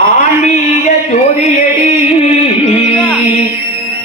ஆன்மீக ஜோதியடி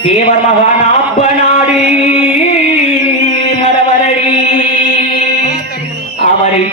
தேவர் மகான் அப்பநாடு மரவரடி அவரை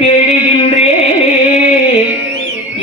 தேடுகின்றேன்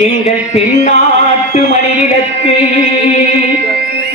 எங்கள் தென்னாட்டு மணிவிளக்கு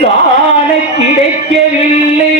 காண கிடைக்கவில்லை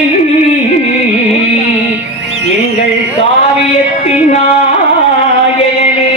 எங்கள் காவியத்தின் நாயகனே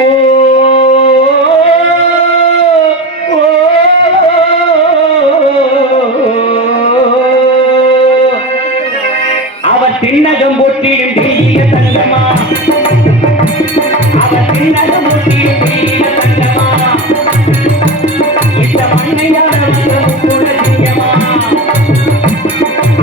ஓ அவர் திண்ணகம் போட்டிடும் தெய்வீக தங்கமா அவர் திண்ணகம் போட்டிடும் தெய்வீக தங்கமா இந்த மண்ணையாள குலசிங்கமா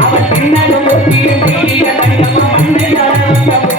அவர் திண்ணகம் போட்டிடும் தெய்வீக தங்கமா மண்ணையாள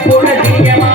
குலசிங்கமா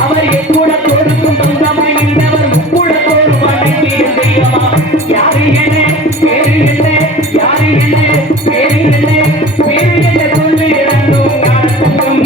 அவர் எக்குடத்தோடுக்கும் சொந்தமாய் நின்றவர் முக்குடத்தோடு வணங்கிடும் தெய்வமா யாரு என்ன பேரு என்ன யாரு என்ன பேரு என்ன பேரு என்ன சொல்லி இறங்கும் ஞானத்தும்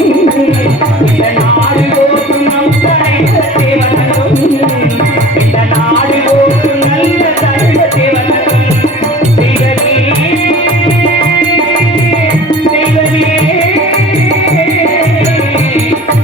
இந்த நாடு போற்றும் நம் தலைவர் தேவனும் இந்த நாடு போற்றும் நல்ல தலைவர் தேவனும் தெய்வமே தெய்வமே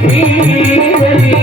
தெய்வமே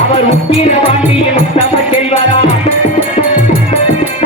அவர் உக்கிரவாண்டியில் உத்தம செல்வரா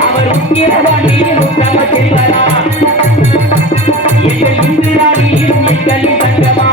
அவர் உக்கிரவாண்டியில் உத்தம செல்வரா எங்கள் இந்திராணியும் எங்களின் தங்கமா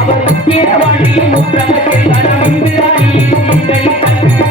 அவர் உக்கிரவாண்டியில் உத்தம செல்வரா இந்திராணியும் எங்களின்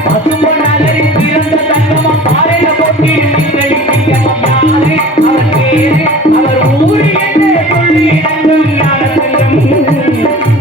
பசும்பொன் நகரில் பிறந்த தங்கமா பாறையில போட்டி எங்களின் சிங்கமம் யாரு அவர் பேரு அவர் ஊரு என்று சொல்லி இறங்கும் ஞான தங்கம்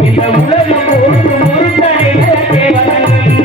இந்த உலகம் போற்றும் ஒரு தலைவர் தேவதங்கம்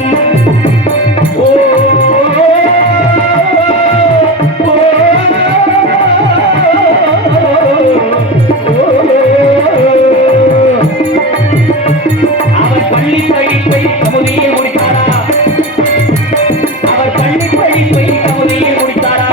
ஓ அவர் பள்ளி படிப்பை கமுதியில் முடித்தாரா அவர் பள்ளி படிப்பை கமுதியில் முடித்தாரா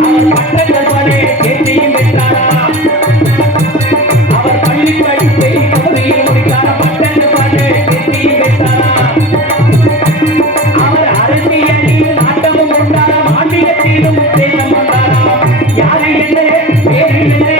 அவர் பட்டங்கள் பட தேர்ச்சியும் பெற்றாரா அவர் பள்ளி படிப்பை கமுதியில் முடித்தாரா பட்டங்கள் பட தேர்ச்சியும் பெற்றாரா அவர் அரசியலில் நாட்டமும் கொண்டாரா மாநிலத்திலும் தேசம் கொண்டாரா யாரு என்ன பேரு என்ன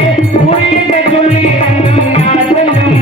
ஊரு என்ன சொல்லி இறங்கும் ஞான தங்கம்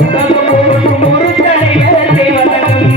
உலகம் போற்றும் ஒரு தலைவர் தேவதங்கம்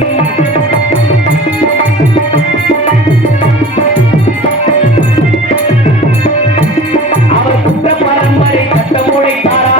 அவர் குற்ற பரம்பரை சட்டம் உடைத்தாரா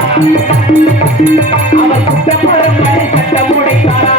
அவர் குற்ற பரம்பரை சட்டம் உடைத்தாரா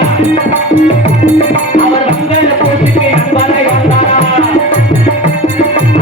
அவர் மங்கள போட்டுக்கு நண்பராய் வந்தாரா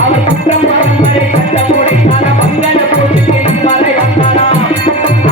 அவர் குற்ற பரம்பரை சட்டம் உடைத்தாரா மங்கள போட்டுக்கு நண்பராய் வந்தாரா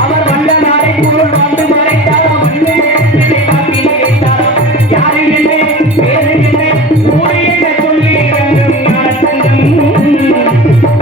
அவர் வந்த நாளை பொருள் வந்து மறைத்தாரா வந்து காப்பி கேட்டாரா யாரு என்ன பேரு என்ன ஊரு என்ன சொல்லி இறங்கும் ஞான தங்கம்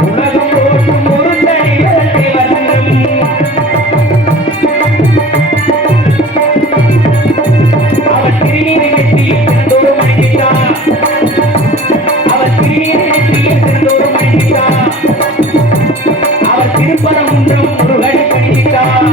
உலகம் போற்றும் ஒரு தலைவர் தேவதங்கம் அவர் திருநீரை நெற்றியில் சிறந்தோரு மணிக்கிட்டார் அவர் திருநீரை நெற்றியில் சிறந்தோரு மணிக்கிட்டார் அவர் திருப்பரங்குன்றம் முருகனை பணிக்கிட்டார்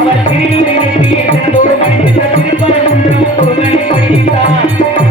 அவர் திருநீரை நெற்றியில் சிறந்தோரு மணிக்கிட்டார் திருப்பரங்குன்றம் முருகனை பணிக்கிட்டார்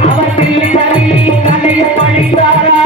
அவர் தில்லை தமிழில் கலையை படைத்தாரா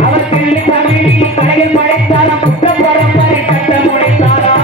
அவர் தில்லை தமிழில் கலையை படைத்தாரா புத்த பரம்பரை சட்டம் உடைத்தாரா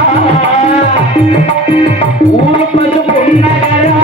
ஊருப்பது பொன்னகரா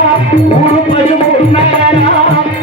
ஊருப்பது பொன்னகரா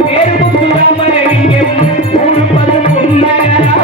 பேருமுத்து ராமலிங்கம் ஊருப்பது பொன்னகரா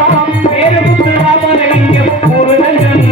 பேருமுத்து ராமலிங்கம் ஒரு தங்கம்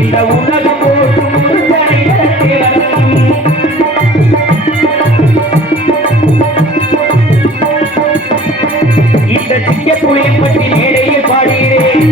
இந்த உலகம் போற்றும் ஒரு தலைவர் தேவதங்கம் இந்த சிங்கப்புலியம் பற்றி மேடையில் பாடுகிறேன்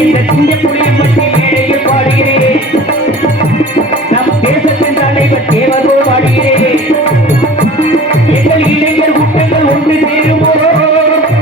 இந்த சிங்கப்புலியம் பற்றி மேடையில் பாடுகிறேன் நம் தேசத்தின் தலைவர் தேவரோ பாடுகிறேன் எங்கள் இளைஞர் கூட்டங்கள் ஒன்று சேருமோ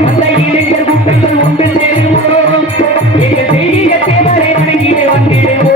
அந்த இளைஞர் கூட்டங்கள் ஒன்று சேருமோ எங்கள் தெய்வீக தேவரை வணங்கியே வந்திடுவோம்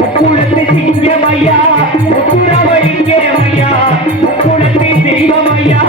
முக்குளத்து சிங்கமையா முத்துராமலிங்கமையா முக்குளத்தை தெய்வமையா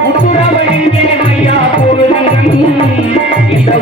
முத்துராமலிங்கமையா போடுதங்கம் இந்த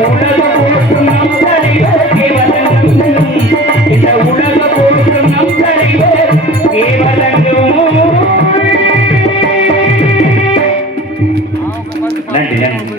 நன்றி நன்றி.